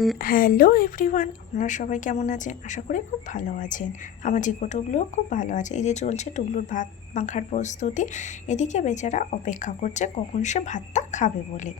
Hello everyone, আপনারা সবাই কেমন আছেন? আশা করি খুব ভালো আছেন। আমার জিকো টুবলুও খুব ভালো আছে। এই যে চলছে টুবলুর ভাত মাখার প্রস্তুতি। এদিকে বেচারা অপেক্ষা করছে কখন সে ভাতটা খাবে বলে,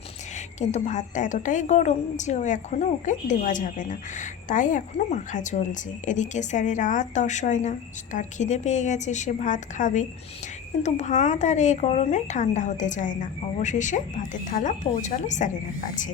কিন্তু ভাতটা এতটাই গরম যে এখনও ওকে দেওয়া যাবে না, তাই এখনও মাখা চলছে। এদিকে স্যারের আর তর্স হয় না, তার খিদে পেয়ে গেছে, সে ভাত খাবে, কিন্তু ভাত আর এই গরমে ঠান্ডা হতে চায় না। অবশেষে ভাতের থালা পৌঁছালো স্যারের কাছে।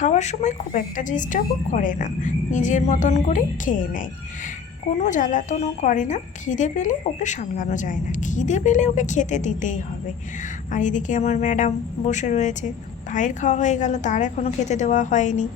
খাওয়ার সময় খুব একটা ডিস্টার্বও করে না, নিজের মতন করেই খেয়ে নেয়, কোনো জ্বালাতনও করে না। খিদে পেলে ওকে সামলানো যায় না, খিদে পেলে ওকে খেতে দিতেই হবে। আর এদিকে আমার ম্যাডাম বসে রয়েছে, ভাইয়ের খাওয়া হয়ে গেল, তার এখনও খেতে দেওয়া হয়নি,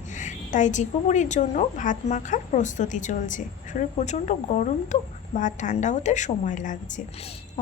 তাই জিকো বুড়ির জন্য ভাত মাখার প্রস্তুতি চলছে। শরীর প্রচণ্ড গরম, তো ভাত ঠান্ডা হতে সময় লাগছে।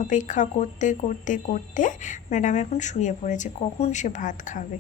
অপেক্ষা করতে করতে করতে ম্যাডাম এখন শুয়ে পড়েছে, কখন সে ভাত খাবে।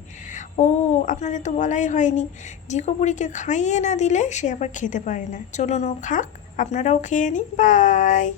ও, আপনাদের তো বলাই হয়নি, জিকো বুড়িকে খাইয়ে না দিলে সে আবার খেতে পারে না। চলুন ও খাক, আপনারাও খেয়ে নিন। বাই।